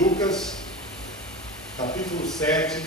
Lucas, capítulo 7,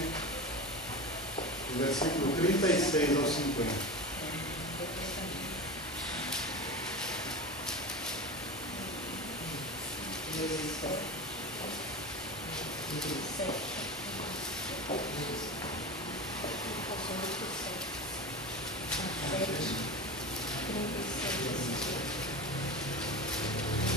versículo 36 ao 50.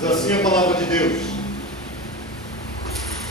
Diz assim a palavra de Deus: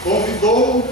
convidou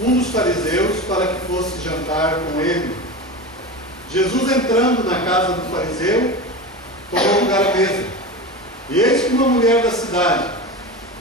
um dos fariseus para que fosse jantar com ele. Jesus, entrando na casa do fariseu, tomou lugar à mesa. E eis que uma mulher da cidade,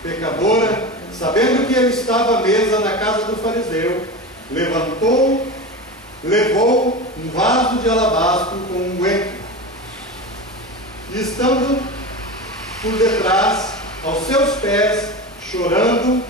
pecadora, sabendo que ele estava à mesa na casa do fariseu, levou um vaso de alabastro com unguento. E estando por detrás, aos seus pés, chorando,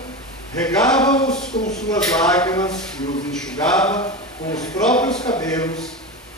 regava-os com suas lágrimas e os enxugava com os próprios cabelos,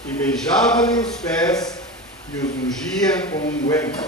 e beijava-lhe os pés e os ungia com unguento.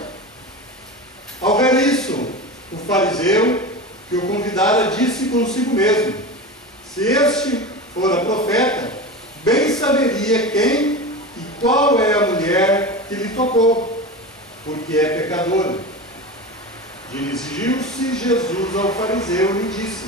Ao ver isso, o fariseu que o convidara disse consigo mesmo: se este fora profeta, bem saberia quem e qual é a mulher que lhe tocou, porque é pecadora. Dirigiu-se Jesus ao fariseu e lhe disse: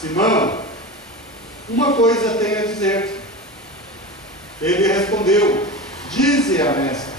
Simão, uma coisa tenho a dizer-te. Ele respondeu: dize a mestre.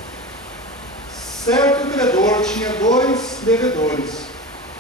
Certo credor tinha 2 devedores.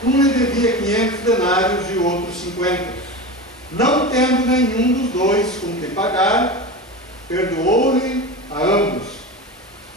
Um lhe devia 500 denários e o outro 50. Não tendo nenhum dos dois com que pagar, perdoou-lhe a ambos.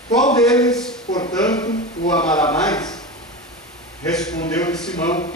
Qual deles, portanto, o amará mais? Respondeu-lhe Simão: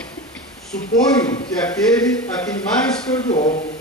suponho que aquele a quem mais perdoou.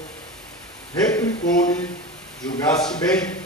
Replicou-lhe: julgaste bem.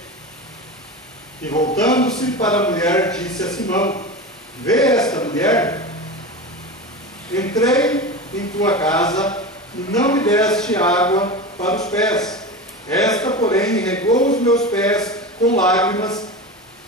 E voltando-se para a mulher, disse a Simão: vê esta mulher? Entrei em tua casa e não me deste água para os pés. Esta, porém, regou os meus pés com lágrimas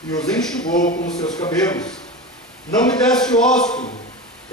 e os enxugou com os seus cabelos. Não me deste ósculo.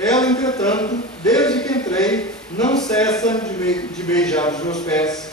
Ela, entretanto, desde que entrei, não cessa de beijar os meus pés.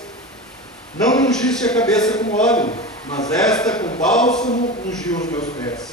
Não me ungiste a cabeça com óleo, mas esta com bálsamo ungiu os meus pés.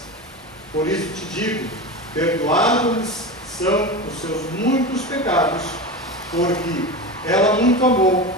Por isso te digo: perdoados-lhes são os seus muitos pecados, porque ela muito amou.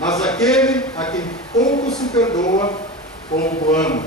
Mas aquele a quem pouco se perdoa, pouco ama.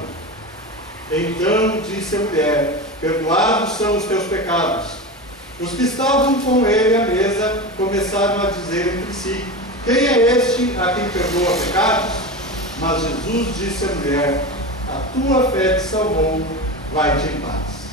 Então disse a mulher: perdoados são os teus pecados. Os que estavam com ele à mesa começaram a dizer entre si: quem é este a quem perdoa pecados? Mas Jesus disse à mulher: a tua fé te salvou, vai-te em paz.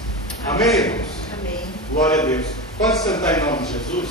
Amém, irmãos? Amém. Glória a Deus. Pode sentar em nome de Jesus?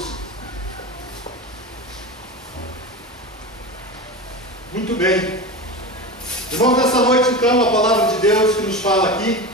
Muito bem. Irmãos, nessa noite então, a palavra de Deus que nos fala aqui,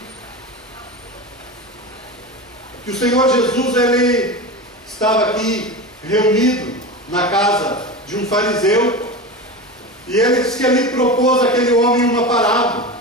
que o Senhor Jesus, ele estava aqui reunido na casa de um fariseu, e ele disse que ele propôs àquele homem uma parábola,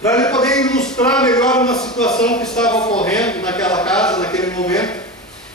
para ele poder ilustrar melhor uma situação que estava ocorrendo naquela casa, naquele momento,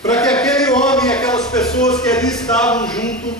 para que aquele homem e aquelas pessoas que ali estavam junto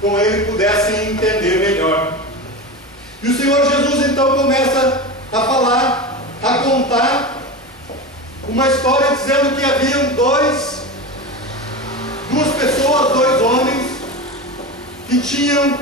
com ele pudessem entender melhor. E o Senhor Jesus então começa a falar, a contar uma história dizendo que haviam duas pessoas, 2 homens, que tinham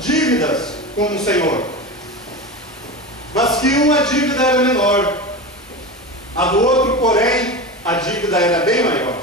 dívidas com o Senhor, mas que uma dívida era menor, a do outro, porém, a dívida era bem maior.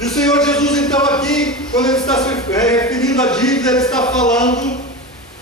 E o Senhor Jesus então aqui, quando ele está se referindo à dívida, ele está falando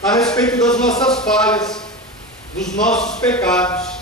a respeito das nossas falhas, dos nossos pecados.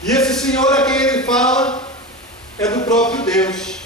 E esse Senhor a quem ele fala é do próprio Deus,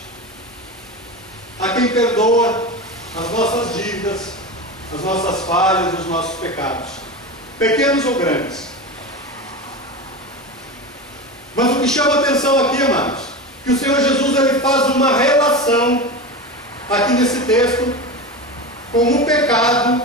a quem perdoa as nossas dívidas, as nossas falhas, os nossos pecados, pequenos ou grandes. Mas o que chama a atenção aqui, amados, que o Senhor Jesus ele faz uma relação aqui nesse texto com o pecado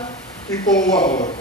e com o amor.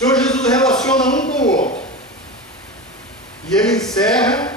Senhor Jesus relaciona um com o outro. E ele encerra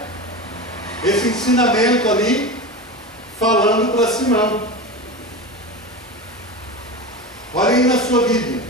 esse ensinamento ali, falando para Simão. Olha aí na sua Bíblia.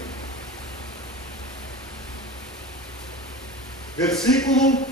Versículo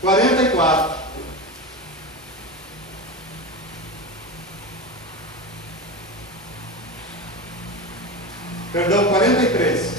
44. Perdão, 43.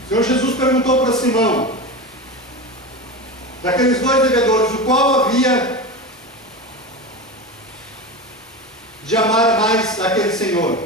O Senhor Jesus perguntou para Simão, daqueles 2 devedores, o qual havia de amar mais aquele senhor.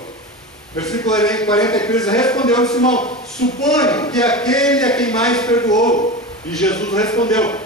Versículo 43, respondeu Simão, suponho que aquele a quem mais perdoou. E Jesus respondeu,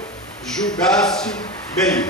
julgaste bem.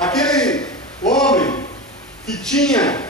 Aquele homem que tinha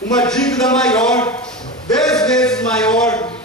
uma dívida maior, 10 vezes maior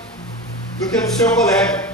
do que a do seu colega.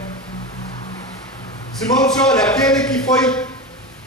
Simão disse, olha, aquele que foi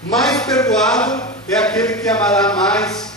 mais perdoado é aquele que amará mais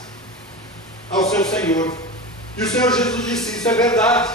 ao seu Senhor. E o Senhor Jesus disse, isso é verdade.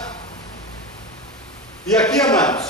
E aqui, amados,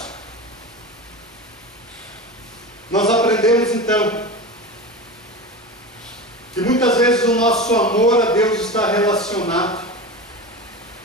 nós aprendemos então que muitas vezes o nosso amor a Deus está relacionado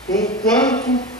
com o quanto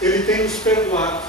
Ele tem nos perdoado.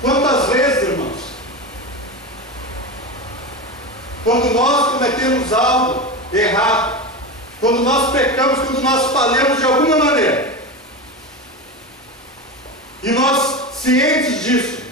Quantas vezes, irmãos, quando nós cometemos algo errado, quando nós pecamos, quando nós falhamos de alguma maneira, e nós, cientes disso,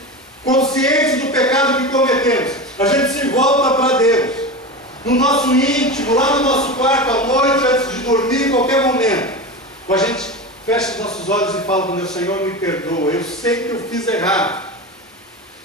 conscientes do pecado que cometemos, a gente se volta para Deus, no nosso íntimo, lá no nosso quarto, à noite, antes de dormir, em qualquer momento, a gente fecha os nossos olhos e fala com Deus, Senhor, me perdoa, eu sei que eu fiz errado,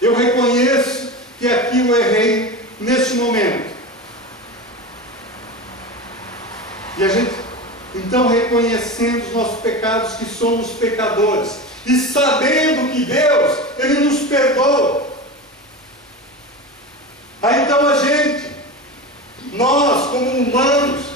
eu reconheço que aqui eu errei neste momento. E a gente, então, reconhecendo os nossos pecados, que somos pecadores, e sabendo que Deus, Ele nos perdoa, aí então a gente, nós como humanos,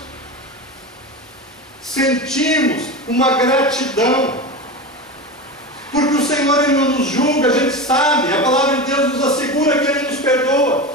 sentimos uma gratidão, porque o Senhor Ele não nos julga, a gente sabe, a palavra de Deus nos assegura que Ele nos perdoa.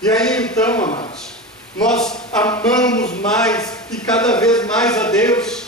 E aí então, amados, nós amamos mais e cada vez mais a Deus,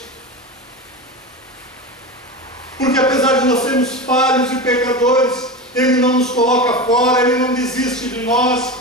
porque apesar de nós sermos falhos e pecadores, Ele não nos coloca fora, Ele não desiste de nós,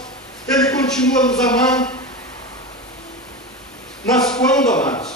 Ele continua nos amando. Mas quando, amados,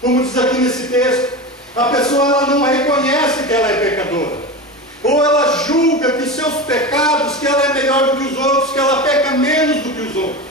como diz aqui nesse texto, a pessoa ela não reconhece que ela é pecadora, ou ela julga que seus pecados, que ela é melhor do que os outros, que ela peca menos do que os outros,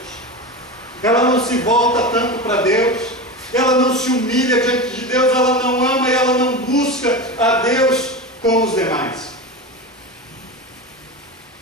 ela não se volta tanto para Deus, ela não se humilha diante de Deus, ela não ama e ela não busca a Deus como os demais.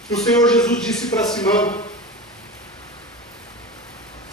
O Senhor Jesus disse para Simão,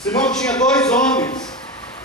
Simão tinha 2 homens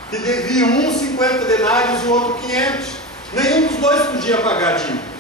que deviam, um 50 denários e o outro 500. Nenhum dos 2 podia pagar a dívida.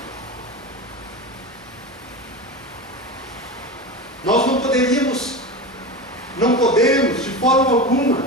Nós não podemos de forma alguma,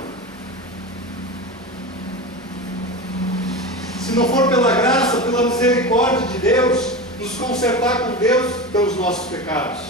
se não for pela graça, pela misericórdia de Deus, nos consertar com Deus pelos nossos pecados.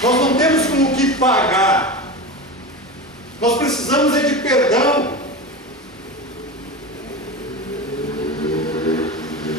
Nós não temos com o que pagar. Nós precisamos de perdão.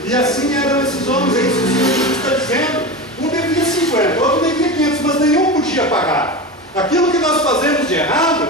E assim eram esses homens, é isso que o Senhor Jesus está dizendo. Um devia 50, outro devia 500, mas nenhum podia pagar. Aquilo que nós fazemos de errado,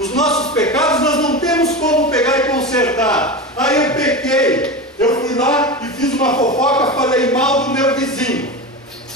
os nossos pecados, nós não temos como pegar e consertar. Aí eu pequei, eu fui lá e fiz uma fofoca, falei mal do meu vizinho.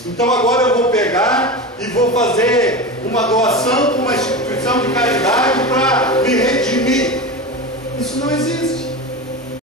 Então agora eu vou pegar e vou fazer uma doação para uma instituição de caridade para me redimir. Isso não existe.